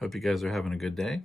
Hope you guys are having a good day.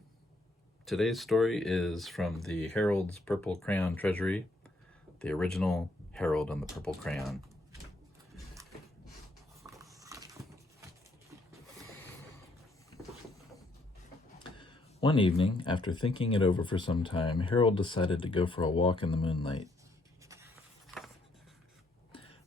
Today's story is from the Harold's Purple Crayon Treasury, the original Harold and the Purple Crayon. One evening, after thinking it over for some time, Harold decided to go for a walk in the moonlight.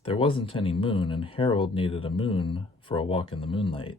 There wasn't any moon, and Harold needed a moon for a walk in the moonlight,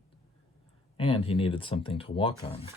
and he needed something to walk on.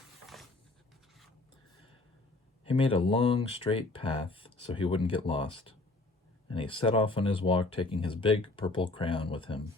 He made a long, straight path so he wouldn't get lost, and he set off on his walk, taking his big purple crayon with him.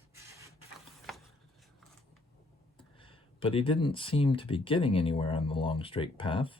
But he didn't seem to be getting anywhere on the long, straight path,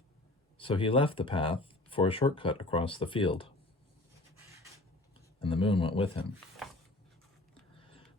so he left the path for a shortcut across the field, and the moon went with him.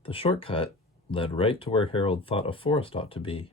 The shortcut led right to where Harold thought a forest ought to be.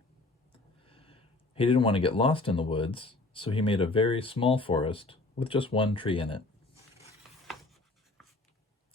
He didn't want to get lost in the woods, so he made a very small forest with just one tree in it.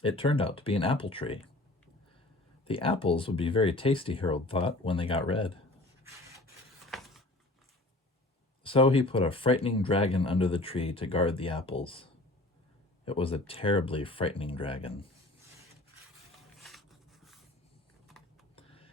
It turned out to be an apple tree. The apples would be very tasty, Harold thought, when they got red. So he put a frightening dragon under the tree to guard the apples. It was a terribly frightening dragon.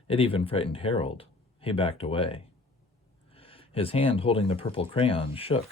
It even frightened Harold. He backed away. His hand holding the purple crayon shook.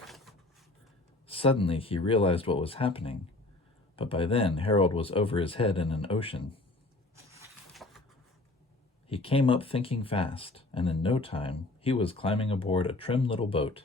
Suddenly he realized what was happening, but by then Harold was over his head in an ocean. He came up thinking fast, and in no time he was climbing aboard a trim little boat.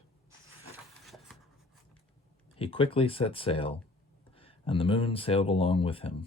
He quickly set sail, and the moon sailed along with him.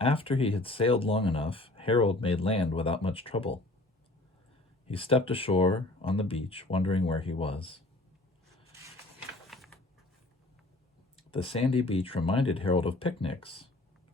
After he had sailed long enough, Harold made land without much trouble. He stepped ashore on the beach, wondering where he was. The sandy beach reminded Harold of picnics,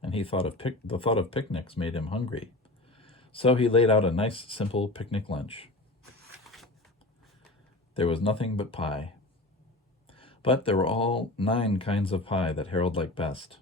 and he thought the thought of picnics made him hungry. So he laid out a nice, simple picnic lunch. There was nothing but pie. But there were all 9 kinds of pie that Harold liked best.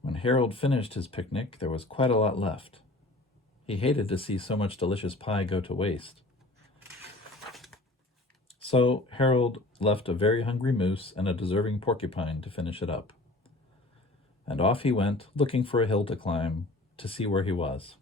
When Harold finished his picnic, there was quite a lot left. He hated to see so much delicious pie go to waste. So Harold left a very hungry moose and a deserving porcupine to finish it up. And off he went, looking for a hill to climb to see where he was.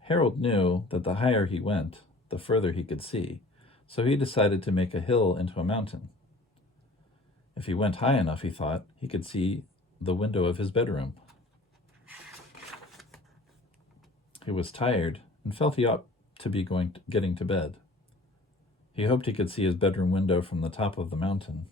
Harold knew that the higher he went, the further he could see, so he decided to make a hill into a mountain. If he went high enough, he thought, he could see the window of his bedroom. He was tired and felt he ought to be getting to bed. He hoped he could see his bedroom window from the top of the mountain.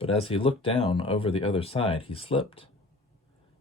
But as he looked down over the other side, he slipped,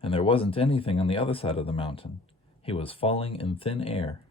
and there wasn't anything on the other side of the mountain. He was falling in thin air.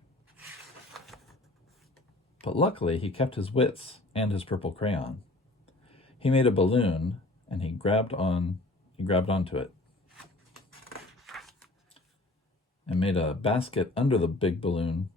But luckily, he kept his wits and his purple crayon. He made a balloon, and he grabbed onto it, and made a basket under the big balloon.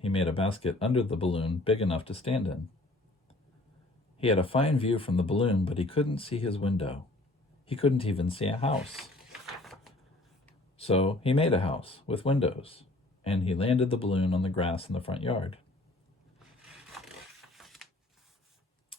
He made a basket under the balloon big enough to stand in. He had a fine view from the balloon, but he couldn't see his window. He couldn't even see a house. So he made a house with windows, and he landed the balloon on the grass in the front yard.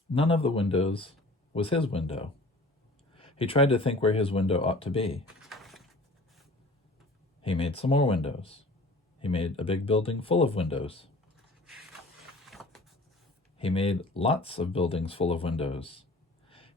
None of the windows was his window. He tried to think where his window ought to be. He made some more windows. He made a big building full of windows. He made lots of buildings full of windows.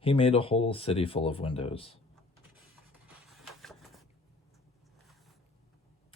He made a whole city full of windows.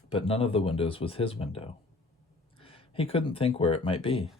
But none of the windows was his window. He couldn't think where it might be.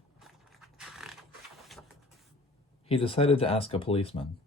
He decided to ask a policeman.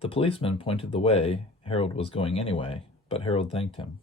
The policeman pointed the way Harold was going anyway, but Harold thanked him.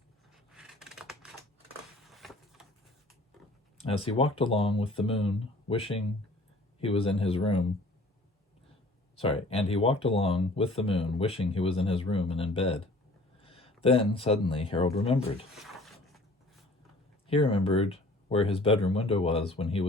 As he walked along with the moon, wishing he was in his room, and he walked along with the moon, wishing he was in his room and in bed. Then, suddenly, Harold remembered. He remembered where his bedroom window was when He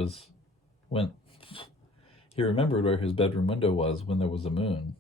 remembered where his bedroom window was when there was a moon.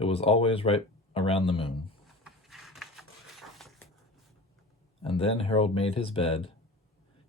It was always right around the moon. And then Harold made his bed.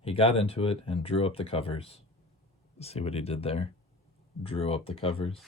He got into it and drew up the covers. See what he did there? Drew up the covers.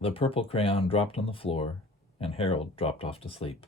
The purple crayon dropped on the floor, and Harold dropped off to sleep.